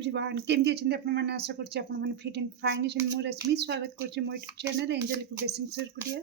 Everyone केमती अच्छे आपने आशा कर फिट एंड फाइन अच्छे मु रश्मि स्वागत कर मो यूट्यूब चैनल एंजेलिक ब्लेसिंग्स कुडिया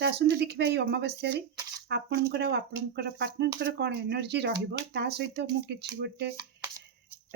तो आसते देखा ये अमावास्या आपणकर आपणकर पार्टनर कौन एनर्जी रहा सहित मुझे गोटे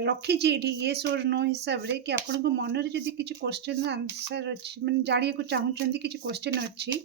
रखी ये सोर नो हिसाब से कि आपण मन में जब किसी क्वेश्चन आंसर अच्छी मैंने जाना को चाहूँगी किसी क्वेश्चन अच्छी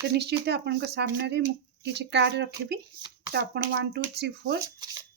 तो निश्चित आपण सामने मुझे कार्ड रखी तो आप 1 2 3 4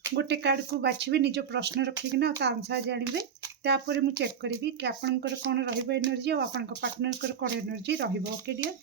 गोटे कार्ड को बाछे निज प्रश्न रखिकिना आंसर जानवे तापर मुझे चेक करी कि आपणकर कौन रनर्जी और आपण पार्टनर कौन एनर्जी रोके डियर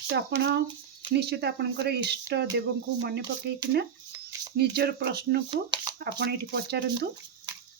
तो आपण निश्चित आपणकर इष्ट देव को मन पकईकिना निजर प्रश्न को आपण ये पचारतु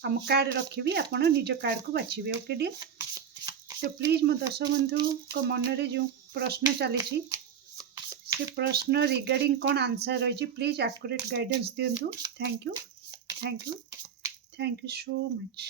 आम कार्ड रखी आपण निज कार्ड को बाछे ओके डियर तो प्लीज मो दर्शक बंधु को मन में जो प्रश्न चली से प्रश्न रिगार्डिंग कौन आंसर रही प्लीज एक्यूरेट गाइडेंस दिंतु thank you so much.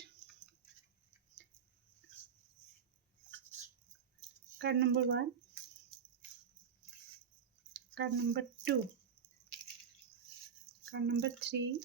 Card number 1 card number 2 card number 3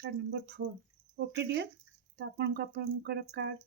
card number 4 okay dear तो आपंकर कार्ड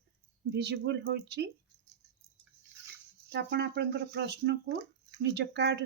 विजिबल होची तो आपणकर प्रश्न को निज कार्ड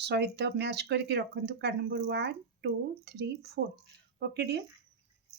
सहित मैच करके रखु कार्ड नंबर 1 2 3 4 ओके डियर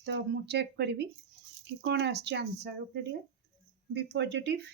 तो मु चेक करी कि कौन answer okay dear be positive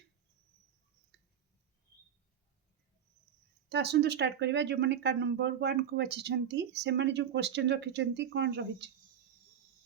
तो आसतु स्टार्ट करवा जो मैंने कार्ड नंबर 1 को बाछी से मैंने जो क्वेश्चन रखी कौन रही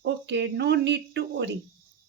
okay no need to worry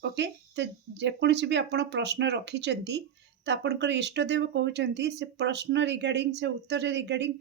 okay तो जेकोसी भी आप प्रश्न रखिंट तो आपंकर इष्टदेव कहते से प्रश्न रिगार्डिंग से उत्तर रिगार्डिंग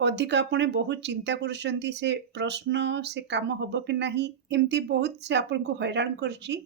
अधिक आपने बहुत चिंता करुँच से प्रश्न से काम हम कि ना एमती बहुत से आपन को हैरान करुच्ची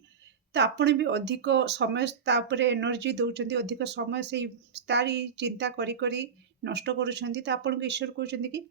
तो आपने भी अधिक समय तापर एनर्जी दौरान अधिक समय से तारी चिंता करी करी नष्ट करुँच तो आपन को ईश्वर कहते कि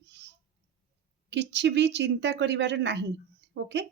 किछि भी चिंता करिवार नाही ओके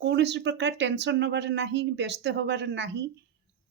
कौन प्रकार टेंशन नबार नाही व्यस्त होबार नाही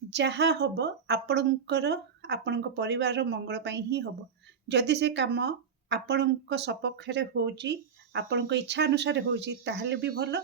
जहाँ हम आपणकर आपण परिवार मंगल पाई ही हम जदि से काम आपण सपक्ष होची आपण इच्छा अनुसार होची ताहले भी भल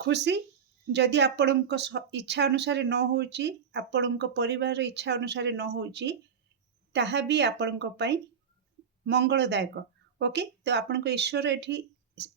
खुशी जदि आपण इच्छा अनुसार न होची आपण परिवार इच्छा अनुसार न होची ताहा भी आपण मंगलदायक ओके तो आपण ईश्वर एठी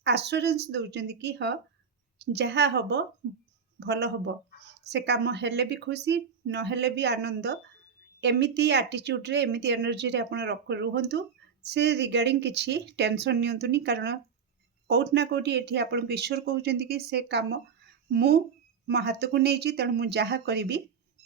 आश्योरेंस दौरान कि हाँ जहाँ हम भल हम से काम हेले भी खुशी नहेले भी आनंद एमिती एटीट्यूड रे एमिती एनर्जी रे आपण रुहंतु से रिगार्डिंग किसी टेंशन नियंतुनी कारण कौटना कौटी एठी आपण ईश्वर कहते कि से काम मु मो हाथ को नहीं तेणु मु जहाँ करी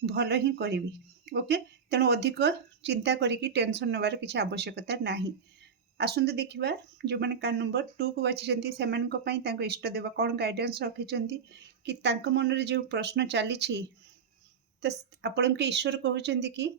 भल ही करी ओके तेणु अधिक चिंता करिकी टेंशन नबार किसी आवश्यकता नहीं आसतु देखा जो मैंने कार्ड नंबर 2 को बाछी से इष्ट देव कौन गाइडेंस रखिंट कि मन में जो प्रश्न चली तो आपण के ईश्वर कहते कि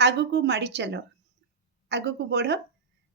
आगु को माड़ी चल आगु को बढ़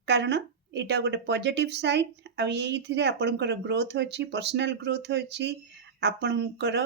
कारण यहाँ गोटे पॉजिटिव साइन आईथे आपणकर ग्रोथ अच्छी पर्सनल ग्रोथ अच्छी आपणकर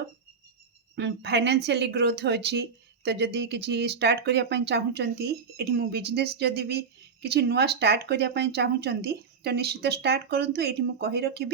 फाइनेंशियली ग्रोथ अच्छी तो जदि किसी स्टार्ट करने चाहूँगी ये मो बिजनेस जदि भी किसी नुआ स्टार्ट करने चाहूँगी तो निश्चित स्टार्ट करूँ ये मुझे कही रखी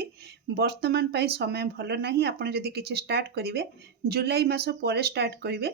वर्तमान पाई समय भल ना आप किसी स्टार्ट करेंगे जुलाई मास पर स्टार्ट करेंगे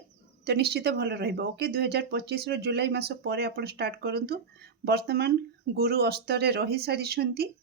तो निश्चित भल रोके 2025 जुलाई मास पर आप स्टार्ट करूँ वर्तमान गुरु अस्तरे रही सारी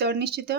तो निश्चित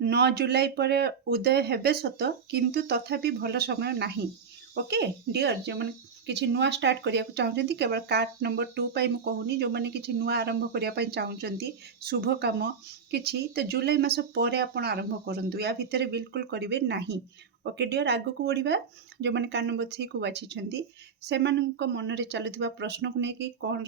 9 जुलाई पर उदय हेबे सत किंतु तथापि भल समय नहीं ओके डियर जो मैंने किसी नुआ स्टार्ट करने चाहूँगी केवल कार्ड नंबर 2 पाई मु कहूनी जो मैंने किसी नुआ आरंभ करने चाहूँगी शुभ काम किसी तो जुलाई मास पर आप आरंभ करूँ या भितर बिल्कुल करेंगे नहीं ओके डियर आग को बढ़ा जो मैंने कार्ड नंबर 3 को बाछी से मन में चलुवा प्रश्न को लेकिन कौन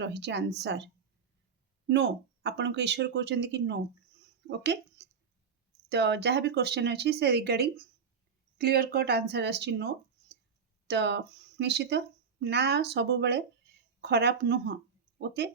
रही आंसर नो आपण को ईश्वर कहते कि नो ओके तो जहाँ भी क्वेश्चन अच्छी से रिगार्डिंग क्लियर कट आंसर आसी नो तो निश्चित ना सब बड़े खराब नुह ओके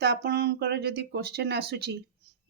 तो आपणकर जदि क्वेश्चन आसूची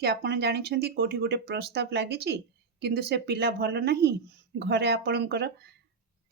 कि आपण जानी कोठी गोटे प्रस्ताव लगी किंतु से पिला भल नहीं घरे आपणकर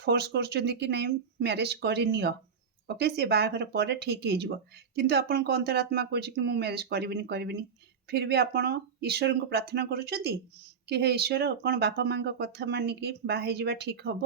फोर्स कर कि नहीं मैरिज करनियो ओके से बाहाघर पर ठीक हो किंतु आपण अंतरात्मा कहे कि मु मैरिज करिबिनी फिर भी आपण ईश्वर को प्रार्थना करुचंती कि हे ईश्वर कौन बापा माँ कथा मानिकी बाहर जावा ठीक हम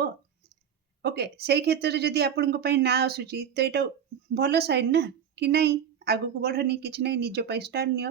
ओके से क्षेत्र में जदि आपण ना आसूची तो यहाँ भल साइन ना कि नहीं आगु को बढ़नी कि ना निज स्टाण्ड नि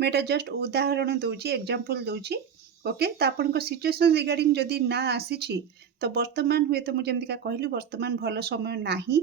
मुझे जस्ट उदाहरण दूची एग्जांपल दूची ओके तो आपण सिचुएशन रिगार्डिंग जदि ना आसी तो वर्तमान हुए तो मुझे कहली वर्तमान भल समय नहीं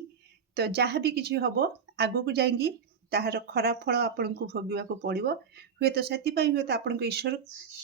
तो जहाँ भी किसी हम आगु को जाएंगी ताହାର खराब फल आपण को भोगवाक पड़ो हुए तो से हुए तो आपण ईश्वर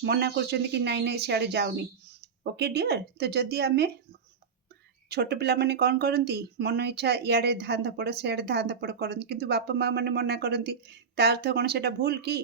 मना कर कि नाई नाई सियाड़े जाऊनी ओके डियर तो जदि आम छोट पिला माने कौन करती मन इच्छा इे धान धपड़ सियाड़े धान धपड़ करती किंतु बापा माँ मैंने मना करती अर्थ कौन से भूल कि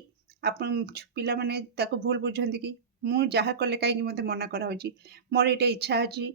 आपण पिला माने ताको भूल बुझती कि मु जहाँ कले कहीं मत मना कराऊँगी मोर ये इच्छा अच्छी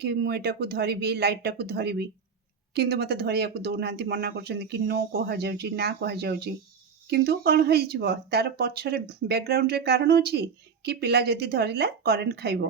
कि मुझा को धरबी लाइटा को धरबी किंतु मत धरिया को दौना मना कर कि नो कह जाऊँगी ना कह जाऊँगी किंतु कौन हो तार पछरे बैकग्राउंड रे कारण अच्छी कि पिला जदि धरला करेन्ट खाइब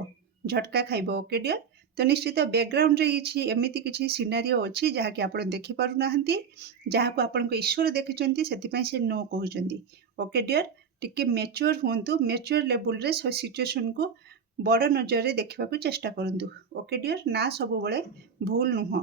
झटका खाइब ओके डियर तो निश्चित बैकग्राउंड रे एमती किसी सिनारियो अच्छी जहाँकि आप देखिपार ना जहाँ को आपन ईश्वर देखते से नो कहते ओके डियर टिके मैच्योर हूँ मैच्योर लेवल रे सिचुएशन को बड़ नजर रे देखा चेष्टा करूँ ओके डियर ना सब बड़े भूल नुह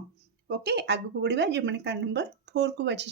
ओके आगु को बढ़िया जो मैंने कार्ड नंबर 4 को बाछी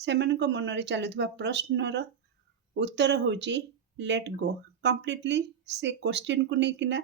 से मन में चलुवा प्रश्नर उत्तर हूँ लेट गो कम्प्लीटली से क्वेश्चन को लेकिना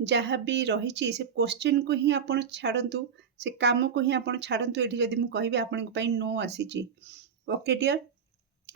जहाँ भी रही से क्वेश्चन को ही आप छाड़ू से काम को ही आप छाड़ू ये जब मुझे कहि आपण नो आसी ओके डियर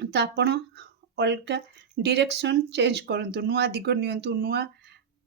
तो आपण अलग डायरेक्शन चेंज करूँ नुआ दिग नियंतु नुआ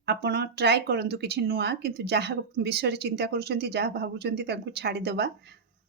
आपण ट्राए करूँ कि नुआ किंतु जहाँ विषय चिंता करुँच जहाँ भावुं छाड़ीदबा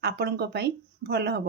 आपण भल हम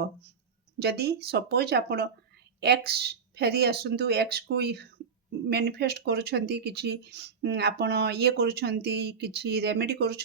जदि सपोज आपण एक्स फेरी आसतु एक्स को मैनिफेस्ट करुँच कि आपण ये कि रेमेडी करुँच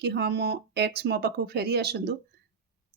कि हाँ मो एक्स मो पाखु फेरी आसतु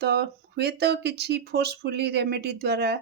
तो हुए तो किसी फोर्सफुली रेमेडी द्वारा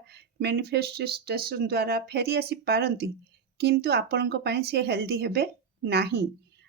मैनिफेस्टेशन द्वारा फेरी आसी पारती किंतु आपण से हेल्दी हेबे नाही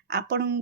आपण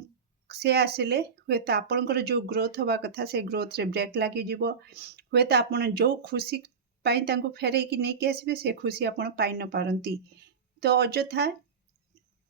से आसिले हुए तो आपणकर जो ग्रोथ हवा कथा से ग्रोथ रे ब्रेक लगी जीवो हुए तो आपण जो खुशी फेरे कि नहीं कि आसबे से खुशी आपण पाई न पारती तो अଯଥା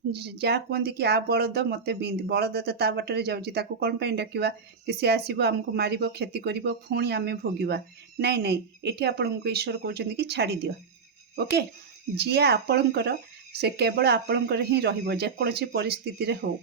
जहाँ कहते कि आ बलद मत बिंद बलद तो ता बाटर जाऊँगी कौन पर डाकवा कि सी आसब आमको मार क्षति कर पुणी आम भोगवा नाई नाई ये आपण को ईश्वर कहते कि छाड़ी दियो ओके जी आपणकर से केवल आपणकर ही रजेकोसी परिस्थिति रे हो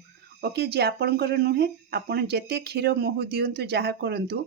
ओके जी आपणकर नुहे आपण जेते क्षीर महू दिंतु जहाँ करूँ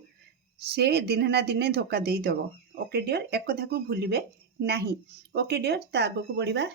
से दिने ना दिने धोखा देदेव ओके डियर एक कथा को भूलिए नहीं ओके डियर तो आग को बढ़िया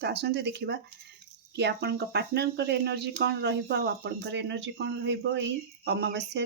तो आसतु देखा कि आपण पार्टनर एनर्जी कौन रही एनर्जी कौन रही अमावास्या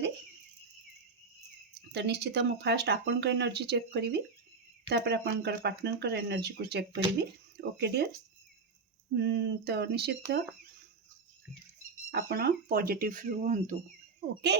तो निश्चित मु फास्ट आपण एनर्जी चेक करी तापर आपणकर पार्टनर एनर्जी को चेक करी ओके डियर तो निश्चित आपण पॉजिटिव रुहंतु ओके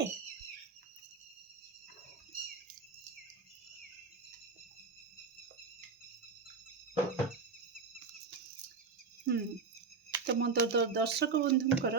तो मो दर्शक बंधुंकर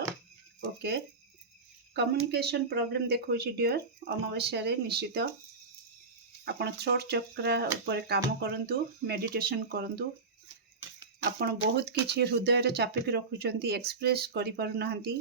ओके कम्युनिकेशन प्रॉब्लम देखो डियर अमावास्या निश्चित आपण थ्रोट चक्र ऊपर काम करंतु मेडिटेशन करंतु आपण बहुत किछि हृदय रे चापिक रखुचंती एक्सप्रेस करि पारु नाहंती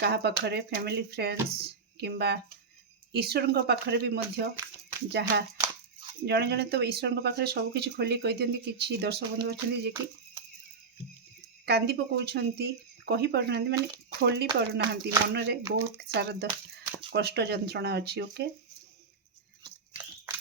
कहा पाखरे फैमिली फ्रेंड्स किंबा ईश्वर पाखरे भी मध्य जहाँ जड़े जड़े तो ईश्वर पाखरे सब किछि खोली कहि दियंती किछि दर्शक बंधु अछंती जे कि कांदी पकाउछंती कहि पारु नाहंती माने खोली पारु नाहंती मन रे बहुत सारा कष्ट जंत्रणा अछि ओके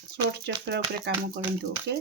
थ्रोट चक्र ऊपर काम करंतु ओके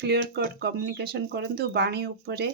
क्लियर कट कम्युनिकेशन करंतु बाणी उपरे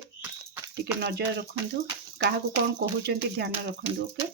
टिके नजर रखंतु काहा को कौन कहउचंती ध्यान रखंतु ओके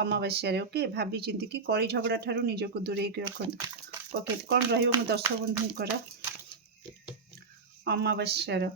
अमावास्या रे ओके भाभी चिंती कि कली झगड़ा ठारू निजको दूरे के रखंतु ओके कौन रहिबो मो दर्शक बंधुंकर अमावास्या रो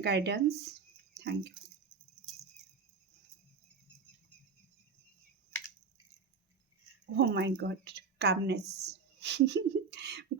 guidance thank you oh my god कामनेस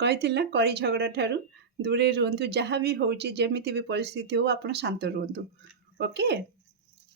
कही कली झगड़ा ठारू दूरे रुहतु जहाँ भी होची जेमिति भी परिस्थिति हो आप शांत रुहतु ओके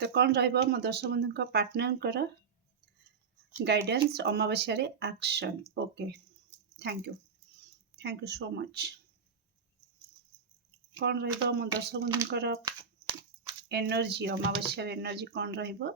तो कौन रहिबो मो दर्शक बंधु पार्टनर गाइडेंस अमावास्या रे action okay thank you so much. कौन रहिबो मो दर्शक बंधुंकर एनर्जी अमावास्या एनर्जी कौन रहिबो।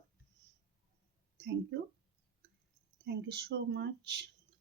थैंक यू सो मच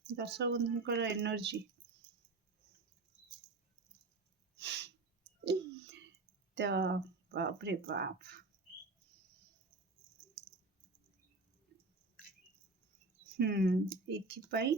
दर्शक बंधुंकर एनर्जी। तो बाप रे बाप इथिपाई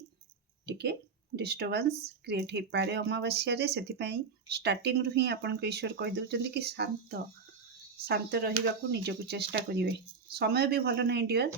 टिके डिस्टर्बेंस क्रिएट हो पारे अमावास्या से स्टार्टिंग रु ही आपन को ईश्वर कहि दउचंदी कि शांत रहिबा को निजको चेष्टा करिवे। समय भी भल नहीं डियर,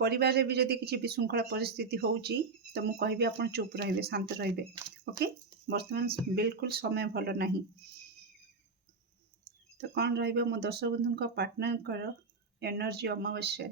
परिवार भी जदि किसी विशृंखला परिस्थिति होउची तो मु कहबी आपन चुप रहिबे, शांत रहिबे। ओके, वर्तमान बिल्कुल समय भल नहीं। तो कौन रहिबो मो दर्शक बंधु को पार्टनर कर एनर्जी अमावास्या।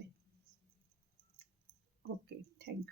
Okay, thank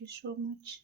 you so much.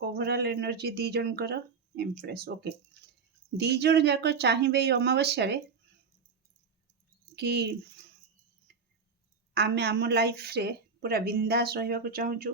Overall energy दी जन कर एम्प्रेस। ओके, दी जन जाक चाहिए अमावास्या कि आमे आम लाइफ रे पूरा बिंदास रहिबा को चाहूचु,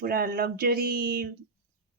पूरा लग्जरी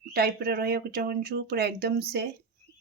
टाइप रे रहिबा को चाहूचु, पूरा एकदम से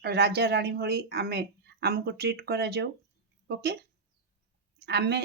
राजा रानी भली आमे आमको ट्रीट करा जाऊ। ओके, आमे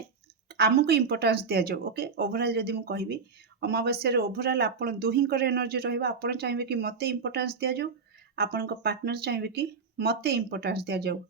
आमको इंपोर्टेंस दिया जाऊ। ओके, ओवरऑल जदि मु कहबी अमावास्या रे ओवरऑल आपण दुहींकर एनर्जी रहिबा। आपण चाहिए कि मते इंपोर्टेंस दिया जाऊ, आपण को पार्टनर चाहिए कि मते इंपोर्टेंस दिया जाऊ,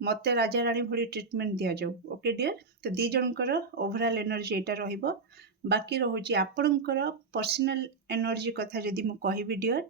मते राजा रानी भली ट्रीटमेंट दिया जाऊ। ओके डियर, तो दी जनकर ओवरऑल एनर्जी एटा रहिबो। बाकी रहुची आपणकर पर्सनल एनर्जी कथा जदि मु कहबी डियर,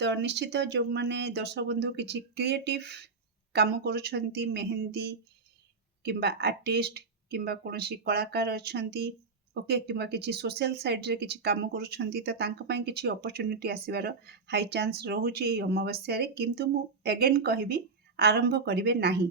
तो निश्चित जो माने दर्शक बंधु किछि क्रिएटिव काम करूछंती, मेहंदी किंबा आर्टिस्ट किंबा कोनोसी कलाकार अछंती, ओके, किंबा किछि सोशल साइड रे किछि काम करूछंती, तो तांका पई किछि अपॉर्चुनिटी आसीबार हाई चांस रहुची ए अमावास्या रे। किंतु मु अगेन कहबी आरंभ करिवे नाही।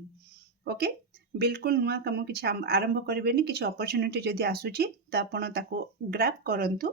ओके, बिल्कुल नुआ काम किछि आरंभ करिवेनी। किछि अपॉर्चुनिटी जदि आसुची तो आपण ताको ग्रैब करंतु,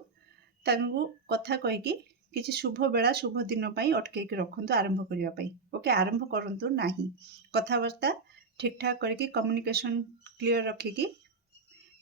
तांगु कथा कहि कि किछि शुभ बेला शुभ दिन पई अटके के रखंतु आरंभ करिवा पई। ओके, आरंभ करंतु नाही, कथावार्ता ठीक ठाक करके कम्युनिकेशन क्लियर रखिकी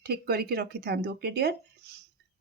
ठीक करके रखि थांतु। ओके डियर,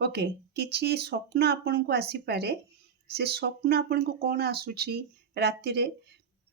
ओके, किछि स्वप्न आपन को आसी पारे। से स्वप्न आपन को कोन आसुची राति रे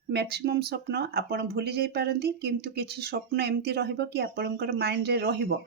मैक्सिमम स्वप्न आपन भूली जाई पारंती, किंतु किछि स्वप्न एमती रहिबो कि आपनकर माइंड रे रहिबो।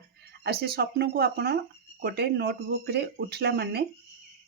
आ से स्वप्न को आपन कोटे नोटबुक रे उठला माने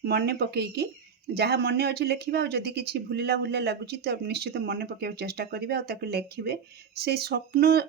मने पकेकी जहाँ मने अच्छी लिखा, और जदि किसी भूलिला भूलिला लगुच तो निश्चित मन पकेबाक चेष्टा करेंगे और ताकू लिखिबे। से स्वप्न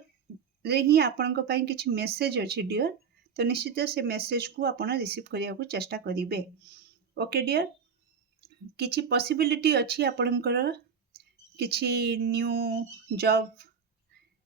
रे ही आपन किसी मेसेज अच्छी डियर, तो निश्चित से मेसेज को आपन रिसीव करने को चेष्टा करेंगे। ओके डियर, किसी पॉसिबिलिटी अच्छी आपनकर किसी न्यू जॉब,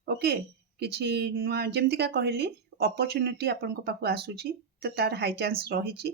ओके, किसी नुआ जमतीका कहली अपॉर्चुनिटी आपन पाखु आसुची, तो तार हाई चांस रही।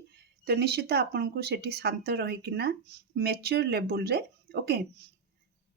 तो निश्चित आपन को सेठी शांत रहीकिना मैच्योर लेवल रे, ओके,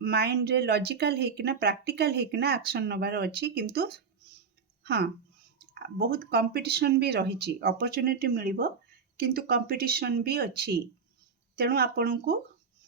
माइंड रे लॉजिकल हेकिना प्रैक्टिकल हेकिना एक्शन नबार अच्छी। किंतु हाँ, बहुत कंपटीशन भी रही, अपॉर्चुनिटी मिलिबो किंतु कंपटीशन भी अच्छी। तेणु आपन को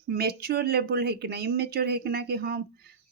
मैच्योर लेवल हेकिना इमेच्योर हेकिना कि हाँ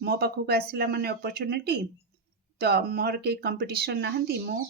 मो पाखु आसिला माने अपॉर्चुनिटी, तो मोर के कंपटीशन नाहंती, मो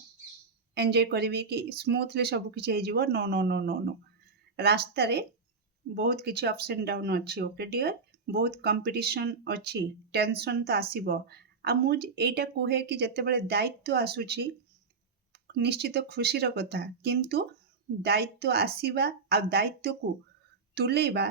एंजॉय करी कि स्मूथली सब किछि हे जिवो। No no no no no, रास्ता रे बहुत किछि अप्स एंड डाउन अच्छी। ओके डियर, बहुत कंपटीशन अच्छी, टेंशन तो आसीबो। आ मु एटा कुहे कि जते बेले दायित्व आसुची निश्चित खुशी रो कथा, किंतु दायित्व आसीबा आ दायित्व को तुलेबा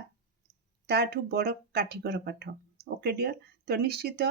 ताठू बड़ काठिकर पाठ। ओके डियर, तो निश्चित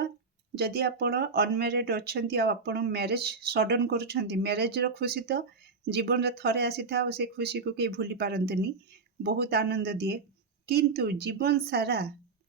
जदि आपण अनमेरिड अछंती आ आपण मैरिज सडन करूछंती, मैरिज रो खुशी तो जीवन रे थरे आसी था, से खुशी को के भूली पारंतनी, बहुत आनंद दिए। किंतु जीवन सारा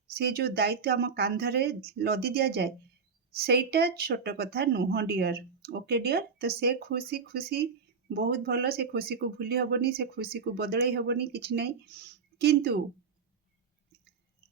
से जो दायित्व आम कांधरे लदी दिया जाए सेटा छोट कथा नुह डियर। ओके डियर, तो से खुशी खुशी बहुत भल, से खुशी को भूली हबनी, से खुशी को बदलाई हबनी किछि नहीं। किंतु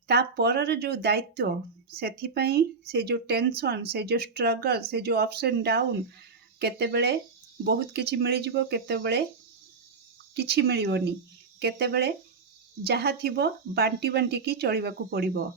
ता परर जो दायित्व सेथिपाई से जो टेंशन, से जो स्ट्रगल, से जो अप्स एंड डाउन, केतेबेले बहुत किछि मिली जिवो, केतेबेले किछि मिलिबोनी, केतेबेले जहा थिबो बांटी बांटी की चलिबा को पड़िबो।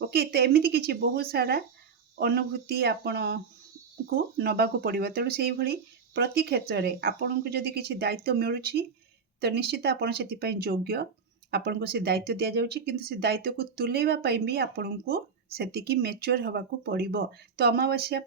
ओके, तो एमिति किछि बहुत सारा अनुभूति आपण को नबा को पड़िबो। तेणु सेही भली प्रति क्षेत्र रे आपण को जदि किछि दायित्व मिलुछि तो निश्चित आपण सेथिपाई योग्य। ଆପଣଙ୍କୁ ସେ ଦାୟିତ୍ୱ ଦିଆଯାଉଛି, କିନ୍ତୁ ସେ ଦାୟିତ୍ୱକୁ ତୁଲେଇବା ପାଇଁ ବି ଆପଣଙ୍କୁ ସେତିକି ମେଚ୍ୟୁର ହେବାକୁ ପଡ଼ିବ। ତ ଅମାବାସ୍ୟା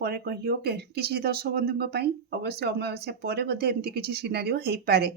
ପରେ କହିଲି ଓକେ, କିଛି ଦର୍ଶକ ବନ୍ଧୁଙ୍କ ପାଇଁ ଅବଶ୍ୟ ଅମାବାସ୍ୟା ପରେ ବୋଧେ ଏମିତି କିଛି ସିନାରିଓ ହେଇପାରେ।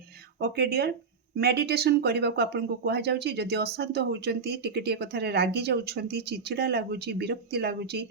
ଓକେ ଡିଅର୍, ମେଡିଟେସନ୍ କରିବାକୁ ଆପଣଙ୍କୁ କୁହାଯାଉଛି। ଯଦି ଅଶାନ୍ତ ହେଉଛନ୍ତି, ଟିକେ ଟିକେ କଥାରେ ରାଗି ଯାଉଛନ୍ତି, ଚିଚିଡ଼ା ଲାଗୁଛି, ବିରକ୍ତି ଲାଗୁଛି,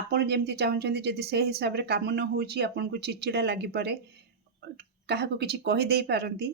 ଆପଣ ଯେମିତି ଚାହୁଁଛନ୍ତି ଯଦି ସେହି ହିସାବରେ କାମ ନ ହେଉଛି ଆପଣଙ୍କୁ ଚିଚିଡ଼ା ଲାଗିପାରେ, କାହାକୁ କିଛି କହିଦେଇ ପାରନ୍ତି,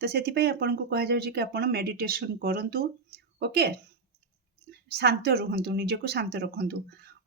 ତ ସେଥିପାଇଁ ଆପଣଙ୍କୁ କୁହାଯାଉଛି କି ଆପଣ ମେଡିଟେସନ୍ କରନ୍ତୁ। ଓକେ, ଶାନ୍ତ ରୁହନ୍ତୁ, ନିଜକୁ ଶାନ୍ତ ରଖନ୍ତୁ।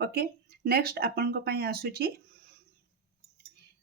ଓକେ, ନେକ୍ସଟ ଆପଣଙ୍କ ପାଇଁ ଆସୁଛି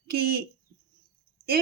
କି ଏ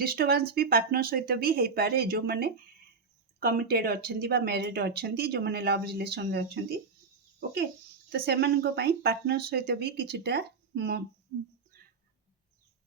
ଡିଷ୍ଟର୍ବାନ୍ସ ବି ପାର୍ଟନର ସହିତ ବି ହେଇପାରେ, ଯେଉଁମାନେ କମିଟେଡ୍ ଅଛନ୍ତି ବା ମ୍ୟାରିଡ୍ ଅଛନ୍ତି, ଯେଉଁମାନେ ଲଭ୍ ରିଲେସନରେ ଅଛନ୍ତି। ଓକେ, ତ ସେମାନଙ୍କ ପାଇଁ ପାର୍ଟନର ସହିତ ବି କିଛିଟା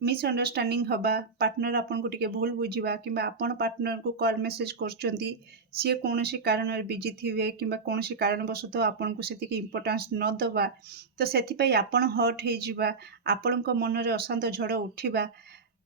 ମିସ୍ଅଣ୍ଡରଷ୍ଟାଣ୍ଡିଂ ହେବା, ପାର୍ଟନର ଆପଣଙ୍କୁ ଟିକେ ଭୁଲ ବୁଝିବା, କିମ୍ବା ଆପଣ ପାର୍ଟନରକୁ କଲ୍ ମେସେଜ୍ କରୁଛନ୍ତି, ସିଏ କୌଣସି କାରଣରେ ବିଜି ଥିବେ କିମ୍ବା କୌଣସି କାରଣବଶତଃ ଆପଣଙ୍କୁ ସେତିକି ଇମ୍ପୋର୍ଟାନ୍ସ ନ ଦେବା, ତ ସେଥିପାଇଁ ଆପଣ ହର୍ଟ ହେଇଯିବା, ଆପଣଙ୍କ ମନରେ ଅଶାନ୍ତ ଝଡ଼ ଉଠିବା,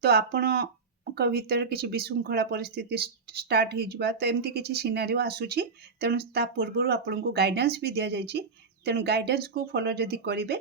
ତ ଆପଣଙ୍କ ଭିତରେ କିଛି ବିଶୃଙ୍ଖଳା ପରିସ୍ଥିତି ଷ୍ଟାର୍ଟ ହେଇଯିବା, ତ ଏମିତି କିଛି ସିନାରିଓ ଆସୁଛି। ତେଣୁ ତା ପୂର୍ବରୁ ଆପଣଙ୍କୁ ଗାଇଡାନ୍ସ ବି ଦିଆଯାଇଛି। ତେଣୁ ଗାଇଡାନ୍ସକୁ ଫଲୋ ଯଦି କରିବେ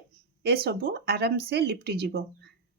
ଏସବୁ ଆରାମସେ ଲିପ୍ଟିଯିବ।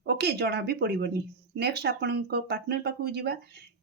ଓକେ, ଜଣା ବି ପଡ଼ିବନି। ନେକ୍ସଟ ଆପଣଙ୍କ ପାର୍ଟନର ପାଖକୁ ଯିବା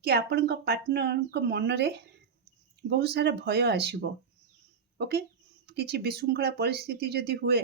କି ଆପଣଙ୍କ ପାର୍ଟନରଙ୍କ ମନରେ ବହୁତ ସାରା ଭୟ ଆସିବ। ଓକେ, କିଛି ବିଶୃଙ୍ଖଳା ପରିସ୍ଥିତି ଯଦି ହୁଏ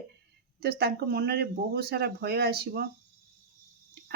ତ ତାଙ୍କ ମନରେ ବହୁତ ସାରା ଭୟ ଆସିବ।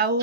ଆଉ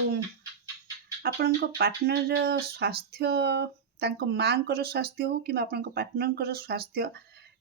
ଆପଣଙ୍କ ପାର୍ଟନରର ସ୍ୱାସ୍ଥ୍ୟ, ତାଙ୍କ ମାଙ୍କର ସ୍ୱାସ୍ଥ୍ୟ ହେଉ କିମ୍ବା ଆପଣଙ୍କ ପାର୍ଟନରଙ୍କର ସ୍ୱାସ୍ଥ୍ୟ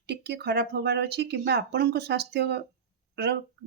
ଟିକେ ଖରାପ ହେବାର ଅଛି, କିମ୍ବା ଆପଣଙ୍କ ସ୍ୱାସ୍ଥ୍ୟର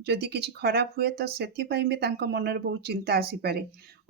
ଯଦି କିଛି ଖରାପ ହୁଏ ତ ସେଥିପାଇଁ ବି ତାଙ୍କ ମନରେ ବହୁତ ଚିନ୍ତା ଆସିପାରେ।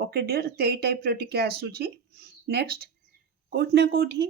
ଓକେ ଡିଅର୍, ତ ଏଇ ଟାଇପ୍ର ଟିକେ ଆସୁଛି। ନେକ୍ସଟ, କେଉଁଠି ନା କେଉଁଠି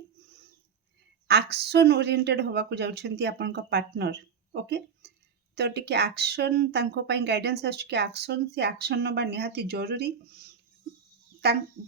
ଆକ୍ସନ୍ ଓରିଏଣ୍ଟେଡ୍ ହେବାକୁ ଯାଉଛନ୍ତି ଆପଣଙ୍କ ପାର୍ଟନର। ଓକେ, ତ ଟିକେ ଆକ୍ସନ୍ ତାଙ୍କ ପାଇଁ ଗାଇଡାନ୍ସ ଆସୁଛି କି ସେ ଆକ୍ସନ୍ ନେବା ନିହାତି ଜରୁରୀ।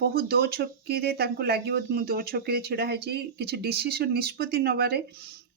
ବହୁତ ଦୋ ଛକିରେ ତାଙ୍କୁ ଲାଗିବ ମୁଁ ଦୋ ଛକିରେ ଛିଡ଼ା ହେଇଛି, କିଛି ଡିସିସନ୍ ନିଷ୍ପତ୍ତି ନେବାରେ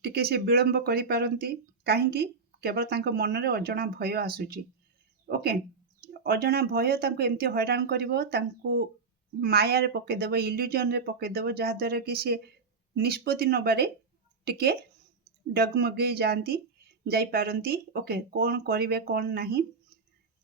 ଟିକେ ସେ ବିଳମ୍ବ କରିପାରନ୍ତି। କାହିଁକି? କେବଳ ତାଙ୍କ ମନରେ ଅଜଣା ଭୟ ଆସୁଛି। ଓକେ, ଅଜଣା ଭୟ ତାଙ୍କୁ ଏମିତି ହଇରାଣ କରିବ, ତାଙ୍କୁ ମାୟାରେ ପକାଇଦେବ, ଇଲ୍ୟୁଜନରେ ପକାଇଦେବ, ଯାହାଦ୍ୱାରା କି ସେ ନିଷ୍ପତ୍ତି ନେବାରେ ଟିକେ ଡଗମଗେଇ ଯାଇପାରନ୍ତି। ଓକେ, କ'ଣ କରିବେ କ'ଣ ନାହିଁ।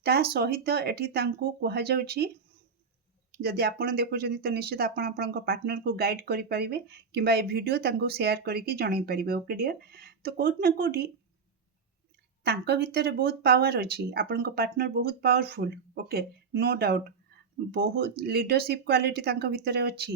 ତା ସହିତ ଏଠି ତାଙ୍କୁ କୁହାଯାଉଛି, ଯଦି ଆପଣ ଦେଖୁଛନ୍ତି ତ ନିଶ୍ଚିତ ଆପଣ ଆପଣଙ୍କ ପାର୍ଟନରକୁ ଗାଇଡ୍ କରିପାରିବେ କିମ୍ବା ଏ ଭିଡ଼ିଓ ତାଙ୍କୁ ସେୟାର କରିକି ଜଣାଇ ପାରିବେ। ଓକେ ଡିଅର୍, ତ କେଉଁଠି ନା କେଉଁଠି ତାଙ୍କ ଭିତରେ ବହୁତ ପାୱାର ଅଛି, ଆପଣଙ୍କ ପାର୍ଟନର ବହୁତ ପାୱାରଫୁଲ୍। ଓକେ, ନୋ ଡାଉଟ୍, ବହୁତ ଲିଡରସିପ୍ କ୍ୱାଲିଟି ତାଙ୍କ ଭିତରେ ଅଛି,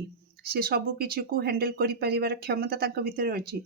ସେ ସବୁ କିଛିକୁ ହ୍ୟାଣ୍ଡେଲ୍ କରିପାରିବାର କ୍ଷମତା ତାଙ୍କ ଭିତରେ ଅଛି।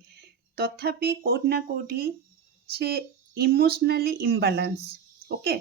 ତଥାପି କେଉଁଠି ନା କେଉଁଠି ସେ ଇମୋସନାଲି ଇମ୍ବାଲାନ୍ସ। ଓକେ,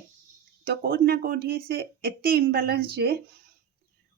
ତ କେଉଁଠି ନା କେଉଁଠି ସେ ଏତେ ଇମ୍ବାଲାନ୍ସ ଯେ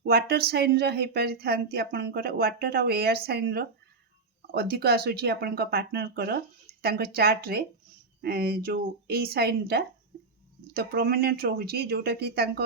ୱାଟର ସାଇନ୍ର ହେଇପାରିଥାନ୍ତି, ଆପଣଙ୍କର ୱାଟର ଆଉ ଏୟାର ସାଇନ୍ର ଅଧିକ ଆସୁଛି ଆପଣଙ୍କ ପାର୍ଟନରଙ୍କର ତାଙ୍କ ଚାର୍ଟରେ। ଯେଉଁ ଏଇ ସାଇନ୍ଟା ତ ପ୍ରୋମିନେଣ୍ଟ ରହୁଛି, ଯେଉଁଟାକି ତାଙ୍କ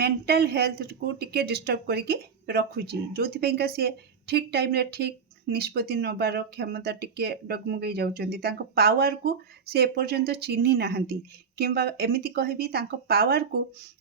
ମେଣ୍ଟାଲ ହେଲ୍ଥକୁ ଟିକେ ଡିଷ୍ଟର୍ବ କରିକି ରଖୁଛି, ଯେଉଁଥିପାଇଁକା ସିଏ ଠିକ୍ ଟାଇମ୍ରେ ଠିକ୍ ନିଷ୍ପତ୍ତି ନେବାର କ୍ଷମତା ଟିକେ ଡଗମଗେଇ ଯାଉଛନ୍ତି। ତାଙ୍କ ପାୱାରକୁ ସେ ଏପର୍ଯ୍ୟନ୍ତ ଚିହ୍ନି ନାହାନ୍ତି, କିମ୍ବା ଏମିତି କହିବି ତାଙ୍କ ପାୱାରକୁ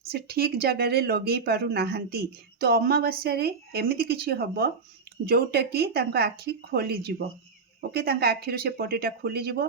ସେ ଠିକ୍ ଜାଗାରେ ଲଗେଇ ପାରୁନାହାନ୍ତି। ତ ଅମାବାସ୍ୟାରେ ଏମିତି କିଛି ହେବ ଯେଉଁଟାକି ତାଙ୍କ ଆଖି ଖୋଲିଯିବ। ଓକେ, ତାଙ୍କ ଆଖିରୁ ସେ ପଟିଟା ଖୋଲିଯିବ।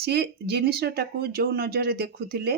ସିଏ ଜିନିଷଟାକୁ ଯେଉଁ ନଜରରେ ଦେଖୁଥିଲେ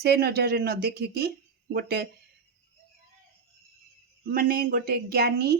ସେ ନଜରରେ ନ ଦେଖିକି ଗୋଟେ ଜ୍ଞାନୀ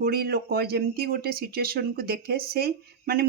ଗୁଡ଼ି ଲୋକ ଯେମିତି ଗୋଟେ ସିଚୁଏସନକୁ ଦେଖେ, ସେ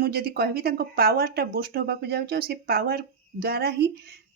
ମୁଁ ଯଦି କହିବି ତାଙ୍କ ପାୱାରଟା ବୁଷ୍ଟ ହେବାକୁ ଯାଉଛି, ଆଉ ସେ ପାୱାର ଦ୍ୱାରା ହିଁ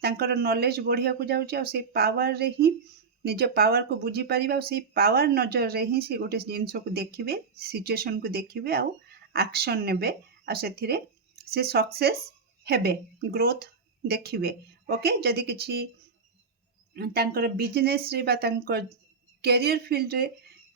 ତାଙ୍କର ନଲେଜ ବଢ଼ିବାକୁ ଯାଉଛି, ଆଉ ସେଇ ପାୱାରରେ ହିଁ ନିଜ ପାୱାରକୁ ବୁଝିପାରିବେ, ଆଉ ସେଇ ପାୱାର ନଜରରେ ହିଁ ସେ ଗୋଟେ ଜିନିଷକୁ ଦେଖିବେ, ସିଚୁଏସନକୁ ଦେଖିବେ, ଆଉ ଆକ୍ସନ୍ ନେବେ, ଆଉ ସେଥିରେ ସେ ସକ୍ସେସ୍ ହେବେ, ଗ୍ରୋଥ ଦେଖିବେ। ଓକେ, ଯଦି କିଛି ତାଙ୍କର ବିଜନେସ୍ରେ ବା ତାଙ୍କ କ୍ୟାରିୟର ଫିଲ୍ଡରେ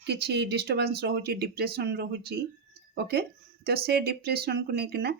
କିଛି ଡିଷ୍ଟର୍ବାନ୍ସ ରହୁଛି, ଡିପ୍ରେସନ୍ ରହୁଛି, ଓକେ, ତ ସେ ଡିପ୍ରେସନ୍କୁ ନେଇକିନା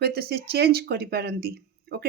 ହୁଏତ ସେ ଚେଞ୍ଜ କରିପାରନ୍ତି। ଓକେ,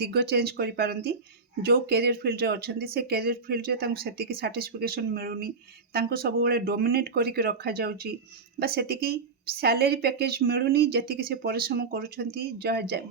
ଦିଗ ଚେଞ୍ଜ କରିପାରନ୍ତି। ଯେଉଁ କ୍ୟାରିୟର ଫିଲ୍ଡରେ ଅଛନ୍ତି ସେ କ୍ୟାରିୟର ଫିଲ୍ଡରେ ତାଙ୍କୁ ସେତିକି ସାଟିସ୍ଫିକେସନ୍ ମିଳୁନି, ତାଙ୍କୁ ସବୁବେଳେ ଡୋମିନେଟ୍ କରିକି ରଖାଯାଉଛି, ବା ସେତିକି ସ୍ୟାଲେରୀ ପ୍ୟାକେଜ୍ ମିଳୁନି ଯେତିକି ସେ ପରିଶ୍ରମ କରୁଛନ୍ତି,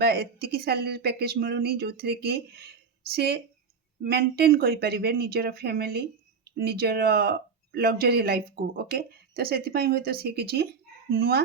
ବା ଏତିକି ସ୍ୟାଲେରୀ ପ୍ୟାକେଜ୍ ମିଳୁନି ଯେଉଁଥିରେ କି ସେ ମେଣ୍ଟେନ୍ କରିପାରିବେ ନିଜର ଫ୍ୟାମିଲି, ନିଜର ଲକ୍ଜରୀ ଲାଇଫକୁ। ଓକେ, ତ तो से हुए तो सी किसी नुआ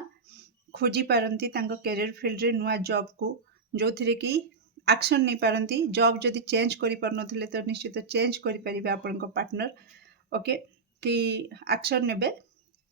खोजी पारती कैरियर फील्ड रे नुआ जॉब को जो थी कि एक्शन नहीं पारती जॉब जदि चेंज कर पारे तो निश्चित चेंज करें आपण पार्टनर ओके कि एक्शन ने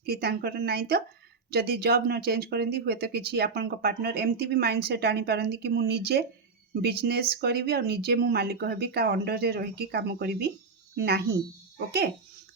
कि नाई तो जदि जॉब न चेंज करती हुए तो किसी आपण पार्टनर एमती भी माइंडसेट आनी पारती कि मु निजे बिजनेस करी और निजे मु मालिक हेबी का अंडर रे रही काम करी नहीं ओके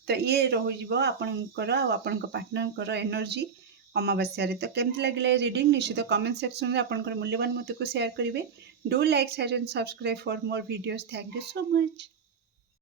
तो ये रही आपणकर आपण पार्टनर एनर्जी अमावास्या तो केमती लगे रीडिंग निश्चित कमेंट सेक्शन में आपंकर मूल्यवान मत को शेयर करेंगे do like share and subscribe for more videos thank you so much.